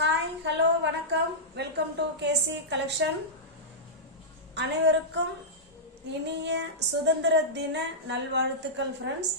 Hi hello வணக்கம் welcome to KC collection. அனைவருக்கும் இனிய சுதந்திர தின நல்வாழ்த்துக்கள் ஃப்ரெண்ட்ஸ்.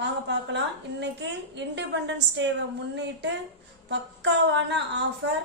வாங்க பார்க்கலாம். இன்னைக்கு இண்டிபெண்டன்ஸ் டேவை முன்னிட்டு பக்காவான ஆஃபர்,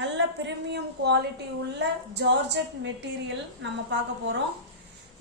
நல்ல பிரீமியம் குவாலிட்டி உள்ள ஜார்ஜெட் மெட்டீரியல் நம்ம பார்க்க போகிறோம்.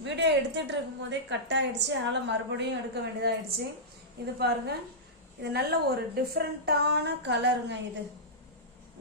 வீடியோ எடுத்துகிட்டு இருக்கும்போதே கட் ஆகிடுச்சு, அதனால் மறுபடியும் எடுக்க வேண்டியதாகிடுச்சு. இது பாருங்கள், இது நல்ல ஒரு டிஃப்ரெண்ட்டான கலருங்க இது.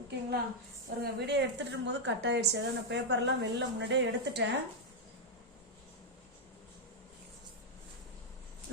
ஓகேங்களா, பாருங்க, வீடியோ எடுத்துட்டு இருக்கும்போது கட் ஆயிடுச்சு. அதாவது அந்த பேப்பர்லாம் வெளில முன்னாடியே எடுத்துட்டேன்.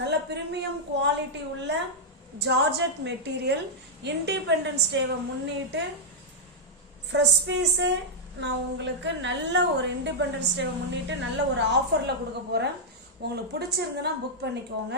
நல்ல பிரீமியம் குவாலிட்டி உள்ள ஜார்ஜெட் மெட்டீரியல். இண்டிபெண்டன்ஸ் டேவை முன்னிட்டு ஃப்ரெஷ் பீஸு நான் உங்களுக்கு நல்ல ஒரு இண்டிபெண்டன்ஸ் டேவை முன்னிட்டு நல்ல ஒரு ஆஃபரில் கொடுக்க போகிறேன். உங்களுக்கு பிடிச்சிருந்துன்னா புக் பண்ணிக்கோங்க.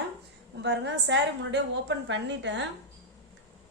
பாருங்க, சாரீ முன்னாடியே ஓப்பன் பண்ணிட்டேன்,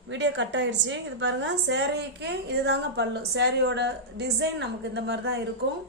வீடியோ கட் ஆயிடுச்சு. இது பாருங்க, சேரீக்கு இதுதாங்க பல்லு. சேரீயோட டிசைன் நமக்கு இந்த மாதிரி தான் இருக்கும்.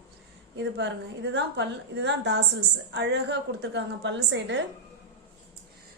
இது பாருங்க, இதுதான் பல்லு, இதுதான் தாசல்ஸ். அழகாக கொடுத்துருக்காங்க பல்லு சைடு.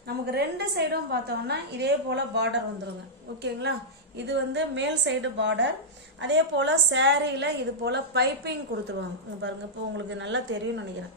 நமக்கு ரெண்டு சைடும் பார்த்தோம்னா இதே போல் பார்டர் வந்துருங்க. ஓகேங்களா, இது வந்து மேல் சைடு பார்டர். அதே போல் சேரீயில் இது போல் பைப்பிங் கொடுத்துருவாங்க. இங்கே பாருங்க, இப்போ உங்களுக்கு நல்லா தெரியும்னு நினைக்கிறேன்.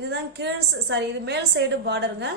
இதுதான் கீழ் சாரி, இது மேல் சைடு பார்டருங்க.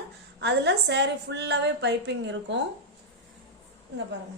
அதில் சேரீ ஃபுல்லாகவே பைப்பிங் இருக்கும். இங்க பாருங்க,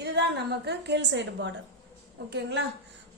இதுதான் நமக்கு கீழ் சைடு பார்டர். ஓகேங்களா,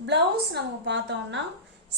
பிளவுஸ் நம்ம பார்த்தோம்னா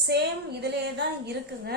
சேம் இதிலே தான் இருக்குங்க.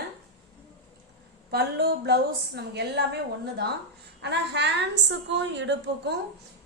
பல்லு பிளவுஸ் நமக்கு எல்லாமே ஒன்று தான். ஆனால் ஹேண்ட்ஸுக்கும் இடுப்புக்கும்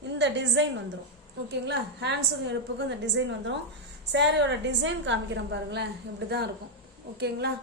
இந்த டிசைன் வந்துடும். ஓகேங்களா, ஹேண்ட்ஸுக்கும் இடுப்புக்கும் இந்த டிசைன் வந்துடும். சேரீயோட டிசைன் காமிக்கிறேன் பாருங்களேன், இப்படி தான் இருக்கும். ஓகேங்களா,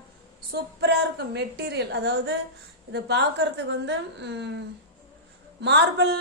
சூப்பராக இருக்கும் மெட்டீரியல். அதாவது இதை பார்க்கறதுக்கு வந்து மார்பல்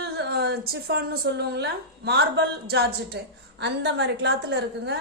சிஃபான்னு சொல்லுவோங்களா, மார்பல் ஜார்ஜெட்டு அந்த மாதிரி கிளாத்தில் இருக்குங்க.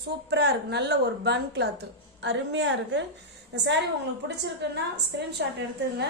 சூப்பராக இருக்குது, நல்ல ஒரு பன் கிளாத்து, அருமையாக இருக்குது. இந்த சாரீ உங்களுக்கு பிடிச்சிருக்குன்னா ஸ்க்ரீன்ஷாட் எடுத்துங்க,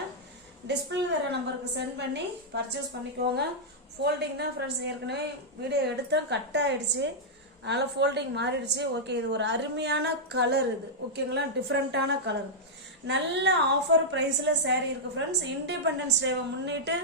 டிஸ்பிளே வேறு நம்பருக்கு சென்ட் பண்ணி பர்ச்சேஸ் பண்ணிக்கோங்க. ஃபோல்டிங் தான் ஃப்ரெண்ட்ஸ், ஏற்கனவே வீடியோ எடுத்தால் கட் ஆகிடுச்சு, அதனால் ஃபோல்டிங் மாறிடுச்சு. ஓகே, இது ஒரு அருமையான கலர் இது. ஓகேங்களா, டிஃப்ரெண்ட்டான கலர். நல்ல ஆஃபர் ப்ரைஸில் சாரீ இருக்குது ஃப்ரெண்ட்ஸ். இண்டிபெண்டன்ஸ் டேவை முன்னிட்டு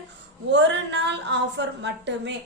ஒரு நாள் ஆஃபர் மட்டுமே.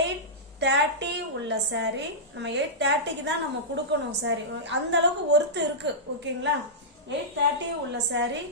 830 உள்ள சாரீ நம்ம 830க்கு தான் நம்ம கொடுக்கணும். சாரீ அந்த அளவுக்கு ஒர்த்து இருக்கு. ஓகேங்களா, 830 உள்ள சாரீ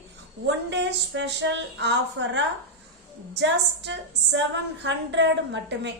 ஒன் டே ஸ்பெஷல் ஆஃபரா ஜஸ்ட் 700 மட்டுமே.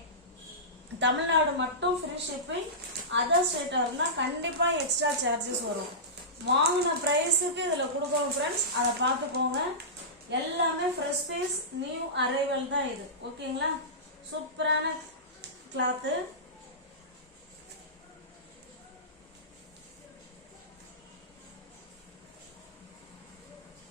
தமிழ்நாடு மட்டும் ஃப்ரீ ஷிப்பிங். அதர் ஸ்டேட்டாக இருந்தால் கண்டிப்பாக எக்ஸ்ட்ரா சார்ஜஸ் வரும். வாங்கின ப்ரைஸுக்கு இதில் கொடுக்கணும் ஃப்ரெண்ட்ஸ், அதை பார்த்துக்கோங்க. எல்லாமே ஃப்ரெஷ் பீஸ், நியூ அரைவல் தான் இது. ஓகேங்களா, சூப்பரான கிளாத்து.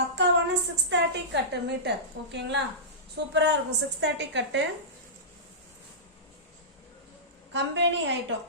பக்காவான 630 கட்டு மீட்டர். ஓகேங்களா, சூப்பராக இருக்கும். 630 கட்டு கம்பெனி ஐட்டம்.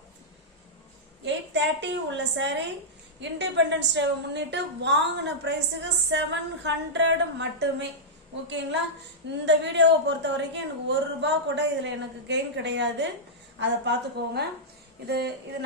830 உள்ள சாரீ இண்டிபெண்டன்ஸ் டேவை முன்னிட்டு வாங்கின ப்ரைஸுக்கு 700 மட்டுமே. ஓகேங்களா, இந்த வீடியோவை பொறுத்த வரைக்கும் எனக்கு ₹1 கூட இதில் எனக்கு கெயின் கிடையாது, அதை பார்த்துக்கோங்க. இது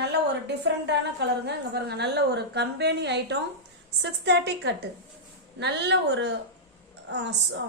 நல்ல ஒரு டிஃப்ரெண்ட்டான கலருங்க. இங்கே பாருங்கள், நல்ல ஒரு கம்பெனி ஐட்டம். 630 கட்டு, நல்ல ஒரு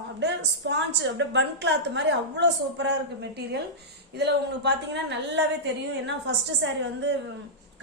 அப்படியே ஸ்பாஞ்ச், அப்படியே பன் கிளாத் மாதிரி அவ்வளோ சூப்பராக இருக்குது மெட்டீரியல். இதில் உங்களுக்கு பார்த்தீங்கன்னா நல்லாவே தெரியும், ஏன்னா ஃபஸ்ட்டு சாரீ வந்து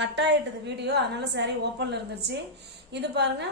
கட் ஆகிட்டது வீடியோ, அதனால சாரீ ஓப்பனில் இருந்துச்சு. இது பாருங்க,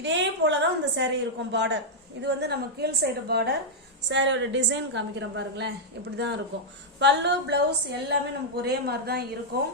இதே போல தான் இந்த சாரீ இருக்கும். பார்டர் இது வந்து நம்ம கீழ் சைடு பார்டர். சாரியோட டிசைன் காமிக்கிறேன் பாருங்களேன், இப்படி தான் இருக்கும். பல்லு பிளவுஸ் எல்லாமே நமக்கு ஒரே மாதிரி தான் இருக்கும்.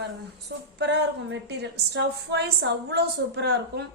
பாருங்க, சூப்பராக இருக்கும் மெட்டீரியல். ஸ்டஃப் வைஸ் அவ்வளோ சூப்பராக இருக்கும்.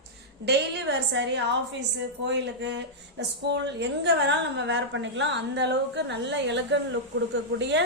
டெய்லி வேர் சாரீ, ஆஃபீஸு, கோயிலுக்கு, இல்லை ஸ்கூல், எங்கே வேணாலும் நம்ம வேர் பண்ணிக்கலாம். அந்த அளவுக்கு நல்ல எலகன் லுக் கொடுக்கக்கூடிய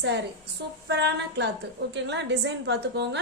சாரீ, சூப்பரான கிளாத்து. ஓகேங்களா, டிசைன் பார்த்துக்கோங்க.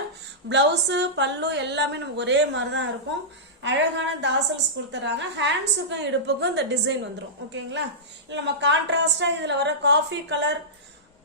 ப்ளவுஸு பல்லு எல்லாமே நமக்கு ஒரே மாதிரி தான் இருக்கும். அழகான தாசல்ஸ் கொடுத்துட்றாங்க. ஹேண்ட்ஸுக்கும் இடுப்புக்கும் இந்த டிசைன் வந்துடும். ஓகேங்களா, இல்லை நம்ம கான்ட்ராஸ்டாக இதில் வர coffee colour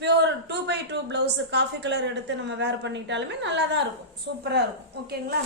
pure 2x2 blouse coffee colour எடுத்து நம்ம வேர் பண்ணிக்கிட்டாலுமே நல்லா தான் இருக்கும், சூப்பராக இருக்கும். ஓகேங்களா,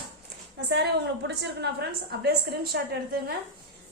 இந்த சாரீ உங்களுக்கு பிடிச்சிருக்குண்ணா ஃப்ரெண்ட்ஸ், அப்படியே ஸ்க்ரீன்ஷாட் எடுத்துங்க,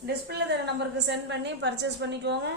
டிஸ்பிளே தர நம்பருக்கு சென்ட் பண்ணி பர்ச்சேஸ் பண்ணிக்கோங்க.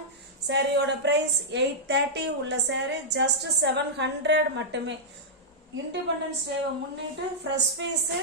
சாரியோட ப்ரைஸ் 830 உள்ள சாரீ ஜஸ்ட் 700 மட்டுமே. இண்டிபெண்டன்ஸ் டேவை முன்னிட்டு ஃப்ரெஷ் பீஸு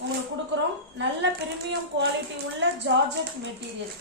உங்களுக்கு கொடுக்குறோம். நல்ல பிரீமியம் குவாலிட்டி உள்ள ஜார்ஜெட் மெட்டீரியல்.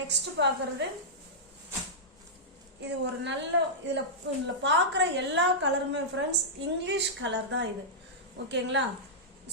நெக்ஸ்ட் பார்க்குறது இது ஒரு நல்ல இதில் பார்க்குற எல்லா கலருமே ஃப்ரெண்ட்ஸ் இங்கிலீஷ் கலர் தான் இது. ஓகேங்களா,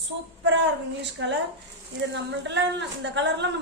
சூப்பராக இருக்கும் இங்கிலீஷ் கலர். இது நம்மள்ட்ட இந்த கலர்லாம்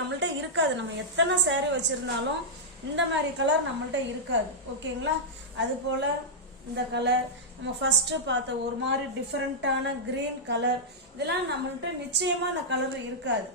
நம்மள்ட்ட இருக்காது. நம்ம எத்தனை சேரீ வச்சுருந்தாலும் இந்த மாதிரி கலர் நம்மள்ட்ட இருக்காது. ஓகேங்களா, அதுபோல் இந்த கலர் நம்ம ஃபஸ்ட்டு பார்த்த ஒரு மாதிரி டிஃப்ரெண்ட்டான க்ரீன் கலர், இதெல்லாம் நம்மள்ட்ட நிச்சயமாக இந்த கலர் இருக்காது.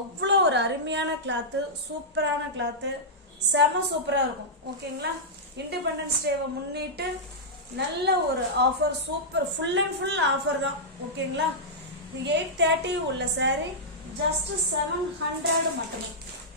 அவ்வளோ ஒரு அருமையான கிளாத்து, சூப்பரான கிளாத்து, செம சூப்பராக இருக்கும். ஓகேங்களா, இண்டிபெண்டன்ஸ் டேவை முன்னிட்டு நல்ல ஒரு offer, super full and full offer தான். ஓகேங்களா, இது 830 உள்ள சாரீ ஜஸ்ட் 700 மட்டுமே.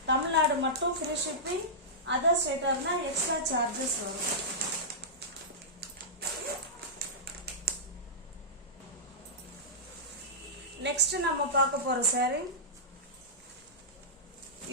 தமிழ்நாடு மட்டும் ஃப்ரீ ஷிப்பிங், அதர் ஸ்டேட்டாக இருந்தால் எக்ஸ்ட்ரா சார்ஜஸ் வரும். நெக்ஸ்ட் நம்ம பார்க்க போகிற சாரீ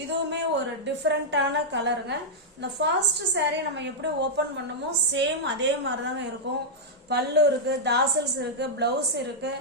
இதுவுமே ஒரு டிஃப்ரெண்ட்டான கலருங்க. இந்த ஃபர்ஸ்ட் சாரீ நம்ம எப்படி ஓப்பன் பண்ணமோ சேம் அதே மாதிரி தாங்க இருக்கும். பல்லு இருக்கு, தாசல்ஸ் இருக்கு, பிளவுஸ் இருக்கு,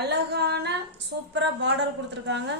அழகான சூப்பராக பார்டர் கொடுத்துருக்காங்க.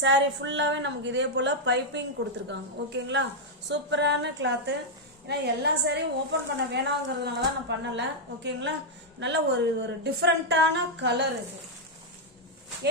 சாரீ ஃபுல்லாகவே நமக்கு இதே போல் பைப்பிங் கொடுத்துருக்காங்க. ஓகேங்களா, சூப்பரான கிளாத்து. ஏன்னா எல்லா சாரியும் ஓப்பன் பண்ண வேணாங்கிறதுனால தான் நான் பண்ணலை. ஓகேங்களா, நல்ல ஒரு டிஃப்ரெண்ட்டான கலர் இது.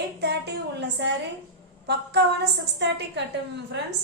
830 உள்ள சாரீ பக்காவான 630 கட்டும் ஃப்ரெண்ட்ஸ்.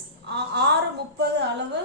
630 அளவு.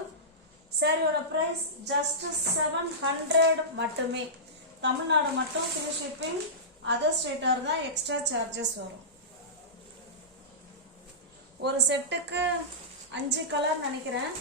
சாரியோட பிரைஸ் ஜஸ்ட் 700 மட்டுமே. தமிழ்நாடு மட்டும் ஃப்ரீ ஷிப்பிங், அதர் ஸ்டேட்டாக இருந்தால் எக்ஸ்ட்ரா சார்ஜஸ் வரும். ஒரு செட்டுக்கு 5 கலர் நினைக்கிறேன்.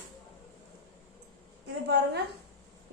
இது பாருங்க,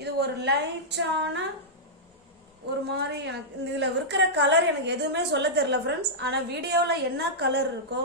இது ஒரு லைட்டான ஒரு மாதிரி எனக்கு இதில் இருக்கிற கலர் எனக்கு எதுவுமே சொல்ல தெரியல ஃப்ரெண்ட்ஸ். ஆனால் வீடியோவில் என்ன கலர் இருக்கோ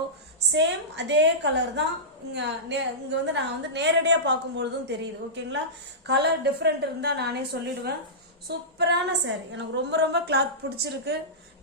சேம் அதே கலர் தான் இங்கே வந்து நான் வந்து நேரடியாக பார்க்கும்பொழுதும் தெரியுது. ஓகேங்களா, கலர் டிஃப்ரெண்ட் இருந்தால் நானே சொல்லிடுவேன். சூப்பரான சாரீ, எனக்கு ரொம்ப ரொம்ப கிளாத் பிடிச்சிருக்கு.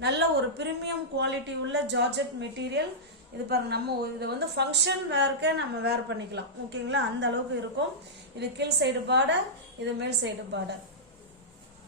நல்ல ஒரு ப்ரீமியம் குவாலிட்டி உள்ள ஜார்ஜெட் மெட்டீரியல். இது பாருங்க, நம்ம இதை வந்து ஃபங்க்ஷன் வேர்க்கே நம்ம வேர் பண்ணிக்கலாம். ஓகேங்களா, அந்த அளவுக்கு இருக்கும். இது கீழ் சைடு பார்டர், இது மேல் சைடு பார்டர்.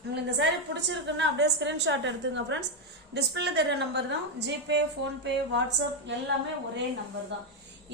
உங்களுக்கு இந்த சாரீ பிடிச்சிருக்குன்னா அப்படியே ஸ்கிரீன்ஷாட் எடுத்துங்க ஃப்ரெண்ட்ஸ். டிஸ்பிளே தெரிகிற நம்பர் தான். ஜிபே, ஃபோன்பே, வாட்ஸ்அப் எல்லாமே ஒரே நம்பர் தான்.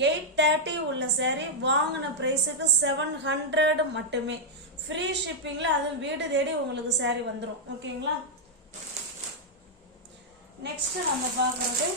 830 உள்ள சாரீ வாங்கின ப்ரைஸுக்கு 700 மட்டுமே. ஃப்ரீ ஷிப்பிங்கில் அதுவும் வீடு தேடி உங்களுக்கு சாரீ வந்துடும். ஓகேங்களா, நெக்ஸ்ட் நம்ம பார்க்குறது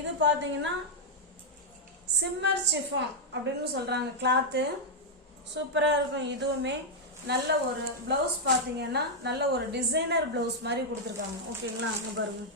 இது பார்த்தீங்கன்னா சிம்மர் சிஃபான் அப்படின்னு சொல்கிறாங்க. கிளாத்து சூப்பராக இருக்கும். இதுவுமே நல்ல ஒரு ப்ளவுஸ் பார்த்தீங்கன்னா நல்ல ஒரு டிசைனர் ப்ளவுஸ் மாதிரி கொடுத்துருக்காங்க. ஓகேங்களா, அங்கே பாருங்க,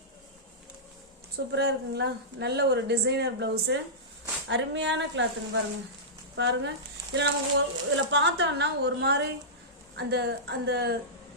சூப்பராக இருக்குங்களா, நல்ல ஒரு டிசைனர் ப்ளவுஸு, அருமையான கிளாத்துங்க. பாருங்கள் பாருங்கள், இதில் நமக்கு இதில் பார்த்தோம்னா ஒரு மாதிரி அந்த அந்த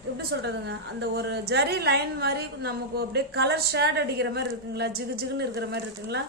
எப்படி சொல்கிறதுங்க, அந்த ஒரு ஜரி லைன் மாதிரி நமக்கு அப்படியே கலர் ஷேட் அடிக்கிற மாதிரி இருக்குங்களா, ஜிகு ஜிகுன்னு இருக்கிற மாதிரி இருக்குங்களா,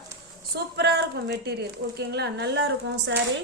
சூப்பராக இருக்கும் மெட்டீரியல். ஓகேங்களா, நல்லா இருக்கும் சாரீ.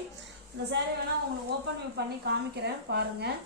இந்த சாரீ வேணால் உங்களுக்கு ஓப்பன் பண்ணி காமிக்கிறேன் பாருங்கள்.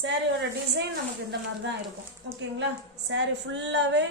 சாரியோட டிசைன் நமக்கு இந்த மாதிரி தான் இருக்கும். ஓகேங்களா, சாரி ஃபுல்லாகவே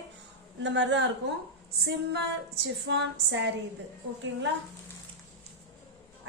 இந்த மாதிரி தான் இருக்கும். சிம்மர் சிஃபான் சாரி இது. ஓகேங்களா,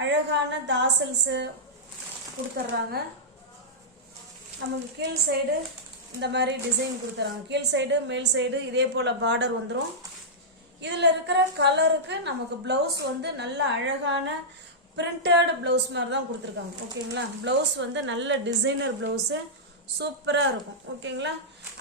அழகான தாசல்ஸு கொடுத்துட்றாங்க. நமக்கு கீழ் சைடு இந்த மாதிரி டிசைன் கொடுத்துட்றாங்க. கீழ் சைடு மேல் சைடு இதே போல் பார்டர் வந்துடும். இதில் இருக்கிற கலருக்கு நமக்கு ப்ளவுஸ் வந்து நல்ல அழகான பிரிண்டட் ப்ளவுஸ் மாதிரி தான் கொடுத்துருக்காங்க. ஓகேங்களா, ப்ளவுஸ் வந்து நல்ல டிசைனர் ப்ளவுஸு, சூப்பராக இருக்கும். ஓகேங்களா,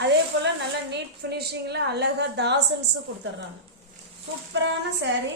அதே போல் நல்ல நீட் ஃபினிஷிங்கில் அழகாக தாசல்ஸு கொடுத்துட்றாங்க. சூப்பரான சாரீ.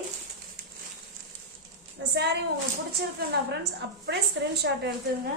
இந்த சாரீ உங்களுக்கு பிடிச்சிருக்குன்னா ஃப்ரெண்ட்ஸ் அப்படியே ஸ்க்ரீன்ஷாட் எடுத்துங்க,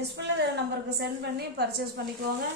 டிஸ்பிளே நம்பருக்கு சென்ட் பண்ணி பர்ச்சேஸ் பண்ணிக்குவாங்க.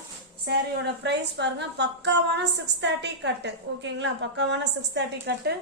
சாரியோட ப்ரைஸ் பாருங்கள், பக்காவான 630 கட்டு. ஓகேங்களா, பக்காவான 630 கட்டு.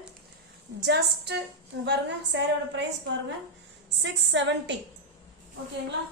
ஜஸ்ட் பாருங்க, சாரியோட பிரைஸ் பாருங்க 670. ஓகேங்களா,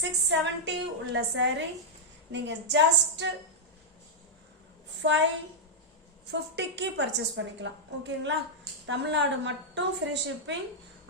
670 உள்ள சாரி நீங்க ஜஸ்ட் 550க்கு பர்ச்சேஸ் பண்ணிக்கலாம். ஓகேங்களா, தமிழ்நாடு மட்டும் ஃப்ரீ ஷிப்பிங்,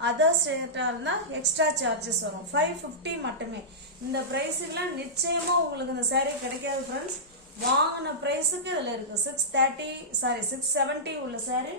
அதர் ஸ்டேட்டாக இருந்தால் எக்ஸ்ட்ரா சார்ஜஸ் வரும். 550 மட்டுமே. இந்த ப்ரைஸுக்கெலாம் நிச்சயமாக உங்களுக்கு இந்த saree கிடைக்காது ஃப்ரெண்ட்ஸ். வாங்கின ப்ரைஸுக்கு இதில் இருக்குது. 670 உள்ள saree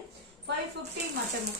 550 மட்டுமே.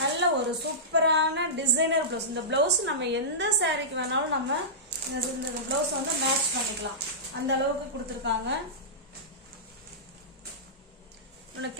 நல்ல ஒரு சூப்பரான டிசைனர் ப்ளவுஸ். இந்த ப்ளவுஸ் நம்ம எந்த சாரீக்கு வேணாலும் நம்ம இந்த ப்ளவுஸ் வந்து மேட்ச் பண்ணிக்கலாம், அந்த அளவுக்கு கொடுத்துருக்காங்க.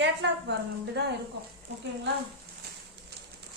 கேட்லாக் பாருங்க, இப்படிதான் இருக்கும். ஓகேங்களா,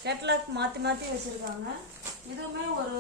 கேட்லாக் மாற்றி மாற்றி வச்சுருக்காங்க. இதுவுமே ஒரு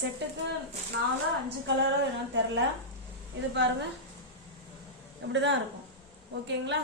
செட்டுக்கு 4-5 கலரோ என்னன்னு தெரில. இது பாருங்க, இப்படிதான் இருக்கும். ஓகேங்களா,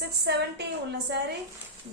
670 உள்ள saree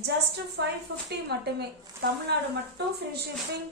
ஜஸ்ட் 550 மட்டுமே. தமிழ்நாடு மட்டும் ஃப்ரீ ஷிப்பிங்.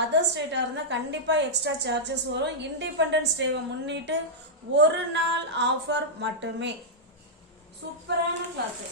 அதர் ஸ்டேட்டாக இருந்தால் கண்டிப்பாக எக்ஸ்ட்ரா சார்ஜஸ் வரும். இண்டிபெண்டன்ஸ் டேவை முன்னிட்டு ஒரு நாள் ஆஃபர் மட்டுமே. சூப்பரான கிளாத்து.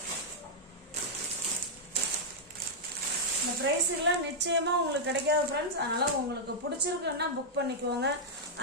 இந்த ப்ரைஸுக்கெல்லாம் நிச்சயமாக உங்களுக்கு கிடைக்காது ஃப்ரெண்ட்ஸ். அதனால் உங்களுக்கு பிடிச்சிருக்குன்னா புக் பண்ணிக்கோங்க.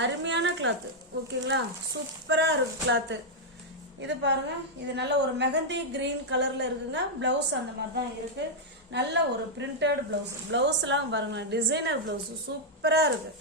அருமையான கிளாத்து. ஓகேங்களா, சூப்பராக இருக்குது கிளாத்து. இது பாருங்க, இது நல்ல ஒரு மெகந்தி கிரீன் கலரில் இருக்குங்க. ப்ளவுஸ் அந்த மாதிரி தான் இருக்குது. நல்ல ஒரு பிரிண்டட் ப்ளவுஸ். ப்ளவுஸ்லாம் பாருங்க, டிசைனர் ப்ளவுஸ் சூப்பராக இருக்குது.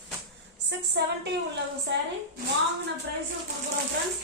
670 உள்ள saree வாங்கின ப்ரைஸு கொடுக்குறோம் ஃப்ரெண்ட்ஸ்.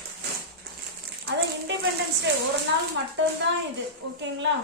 அது இண்டிபெண்டன்ஸ் டே ஒரு நாள் மட்டும்தான் இது. ஓகேங்களா,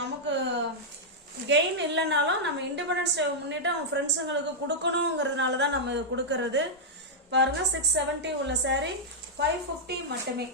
நமக்கு கெயின் இல்லைனாலும் நம்ம இண்டிபெண்டன்ஸ் டே முன்னிட்டு அவங்க ஃப்ரெண்ட்ஸுங்களுக்கு கொடுக்கணுங்கிறதுனால தான் நம்ம இது கொடுக்கறது. பாருங்க, 670 உள்ள saree 550 மட்டுமே.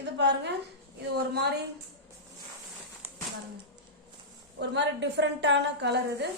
இது பாருங்க, இது ஒரு மாதிரி டிஃப்ரெண்டான கலர். இது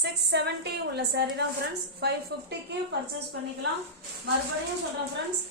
670 உள்ள saree தான் ஃப்ரெண்ட்ஸ். 550க்கு பர்ச்சேஸ் பண்ணிக்கலாம். மறுபடியும் சொல்றேன் ஃப்ரெண்ட்ஸ்,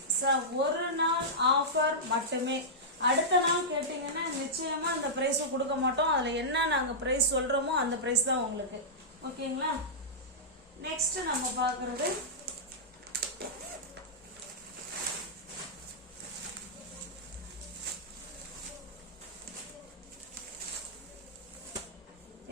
ஒரு நாள் ஆஃபர் மட்டுமே. அடுத்த நாள் கேட்டீங்கன்னா நிச்சயமா அந்த பிரைஸ் கொடுக்க மாட்டோம். அதுல என்ன நாங்க பிரைஸ் சொல்றோமோ அந்த பிரைஸ் தான் உங்களுக்கு. ஓகேங்களா, நெக்ஸ்ட் நம்ம பார்க்கறது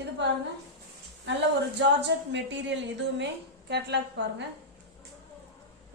இது பாருங்க, நல்ல ஒரு ஜார்ஜெட் மெட்டீரியல். இதுவுமே கேட்லாக் பாருங்க,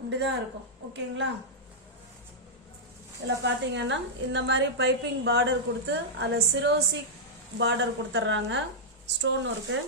இப்படிதான் இருக்கும். ஓகேங்களா, இதில் பார்த்தீங்கன்னா இந்த மாதிரி பைப்பிங் பார்டர் கொடுத்து அதில் சிரோசி பார்டர் கொடுத்துட்றாங்க, ஸ்டோன் ஒர்க்கு.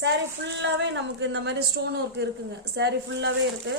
saree ஃபுல்லாகவே நமக்கு இந்த மாதிரி ஸ்டோன் ஒர்க் இருக்குங்க. saree ஃபுல்லாகவே இருக்கு.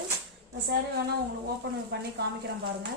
இந்த saree வேணால் உங்களுக்கு ஓப்பன் பண்ணி காமிக்கிறேன் பாருங்க.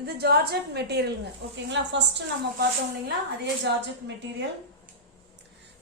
இது ஜார்ஜெட் மெட்டீரியலுங்க. ஓகேங்களா, ஃபர்ஸ்ட் நம்ம பார்த்தோம் இல்லைங்களா, அதே ஜார்ஜெட் மெட்டீரியல்.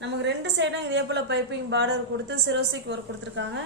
நமக்கு ரெண்டு சைடும் இதே போல் பைப்பிங் பார்டர் கொடுத்து சிரோசிக் ஒர்க் கொடுத்துருக்காங்க.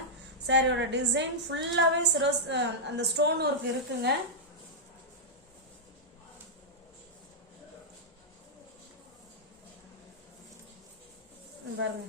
சாரியோட டிசைன் ஃபுல்லாகவே அந்த ஸ்டோன் ஒர்க் இருக்குங்க. பாருங்க,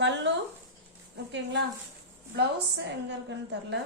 பல்லு. ஓகேங்களா, பிளவுஸ் எங்க இருக்குன்னு தெரியல.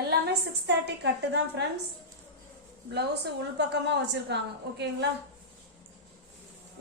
எல்லாமே 630 கட்டு தான் ஃப்ரெண்ட்ஸ். பிளவுஸ் உள்பக்கமா வச்சிருக்காங்க. ஓகேங்களா,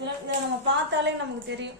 இதை நம்ம பார்த்தாலே நமக்கு தெரியும்.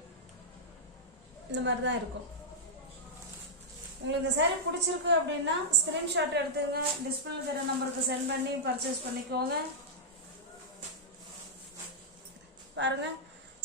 இந்த மாதிரி தான் இருக்கும். உங்களுக்கு saree பிடிச்சிருக்கு அப்படின்னா ஸ்கிரீன்ஷாட் எடுத்துங்க, டிஸ்பிளே தெரிய நம்பருக்கு சென்ட் பண்ணி பர்ச்சேஸ் பண்ணிக்கோங்க. பாருங்க,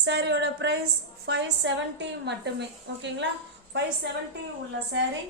சாரியோட பிரைஸ் 570 மட்டுமே. ஓகேங்களா, 570 உள்ள saree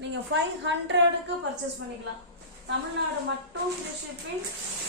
நீங்க 500க்கு பர்ச்சேஸ் பண்ணிக்கலாம். தமிழ்நாடு மட்டும் ஃப்ரீ ஷிப்பிங்.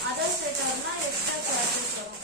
அதர் ஸ்டேட்னா எக்ஸ்ட்ரா சார்ஜஸ் வரும்.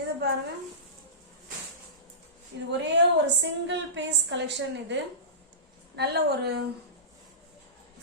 இது பாருங்க, இது ஒரே ஒரு சிங்கிள் பீஸ் கலெக்ஷன். இது நல்ல ஒரு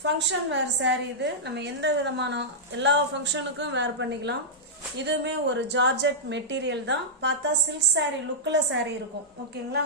ஃபங்க்ஷன் வேர் saree. இது நம்ம எந்த விதமான எல்லா ஃபங்க்ஷனுக்கும் வேர் பண்ணிக்கலாம். இதுவுமே ஒரு ஜார்ஜெட் மெட்டீரியல் தான். பார்த்தா சில்க் saree லுக்கில் saree இருக்கும். ஓகேங்களா,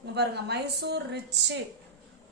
இங்க பாருங்க, மைசூர் ரிச்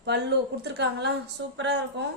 பல்லு கொடுத்துருக்காங்களா, சூப்பராக இருக்கும்.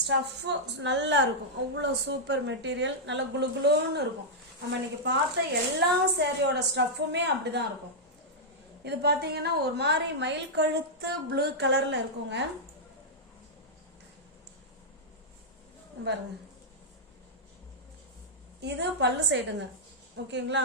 ஸ்டஃப் நல்லா இருக்கும். அவ்வளோ சூப்பர் மெட்டீரியல், நல்லா குளு குளுன்னு இருக்கும். நம்ம இன்னைக்கு பார்த்த எல்லா சாரியோட ஸ்டஃப்புமே அப்படிதான் இருக்கும். இது பார்த்தீங்கன்னா ஒரு மாதிரி மயில் கழுத்து ப்ளூ கலர்ல இருக்குங்க. பாருங்க, இது பல்லு சைடுங்க. ஓகேங்களா,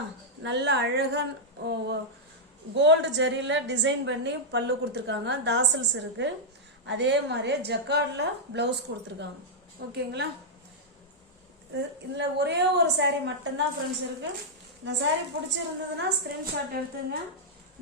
நல்ல அழகா கோல்டு ஜரியில டிசைன் பண்ணி பல்லு கொடுத்துருக்காங்க. தாசல்ஸ் இருக்கு. அதே மாதிரியே ஜக்கார்ட்ல பிளவுஸ் கொடுத்துருக்காங்க. ஓகேங்களா, இதில் ஒரே ஒரு saree மட்டும்தான் ஃப்ரெண்ட்ஸ் இருக்குது. இந்த saree பிடிச்சிருந்ததுன்னா ஸ்க்ரீன்ஷாட் எடுத்துங்க,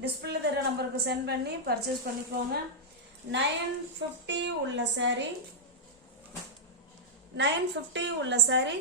டிஸ்பிளே தெரிய நம்பருக்கு சென்ட் பண்ணி பர்ச்சேஸ் பண்ணிக்கோங்க. 950 உள்ள saree 950 உள்ள saree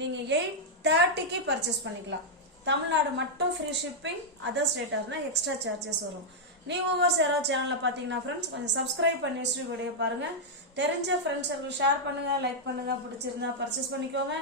நீங்கள் 830க்கு பர்ச்சேஸ் பண்ணிக்கலாம். தமிழ்நாடு மட்டும் ஃப்ரீ ஷிப்பிங், அதர் ஸ்டேட்டாக எக்ஸ்ட்ரா சார்ஜஸ் வரும். நியூவர்ஸ் யாராவது சேனலில் பார்த்தீங்கன்னா ஃப்ரெண்ட்ஸ் கொஞ்சம் சப்ஸ்கிரைப் பண்ணி வச்சுட்டு வீடியோ பாருங்கள். தெரிஞ்ச ஃப்ரெண்ட்ஸுக்கு ஷேர் பண்ணுங்கள், லைக் பண்ணுங்கள், பிடிச்சிருந்தா பர்ச்சேஸ் பண்ணிக்கோங்க.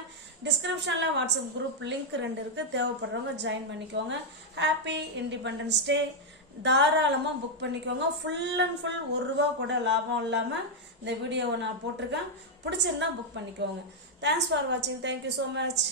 டிஸ்கிரிப்ஷனில் வாட்ஸ்அப் குரூப் லிங்க் 2 இருக்குது, தேவைப்படுறவங்க ஜாயின் பண்ணிக்கோங்க. Happy independence day. தாராளமாக புக் பண்ணிக்கோங்க. ஃபுல் அண்ட் ஃபுல் ₹1 கூட லாபம் இல்லாமல் இந்த வீடியோவை நான் போட்டிருக்கேன். பிடிச்சிருந்தா புக் பண்ணிக்கோங்க. தேங்க்ஸ் ஃபார் வாட்சிங். Thank you so much.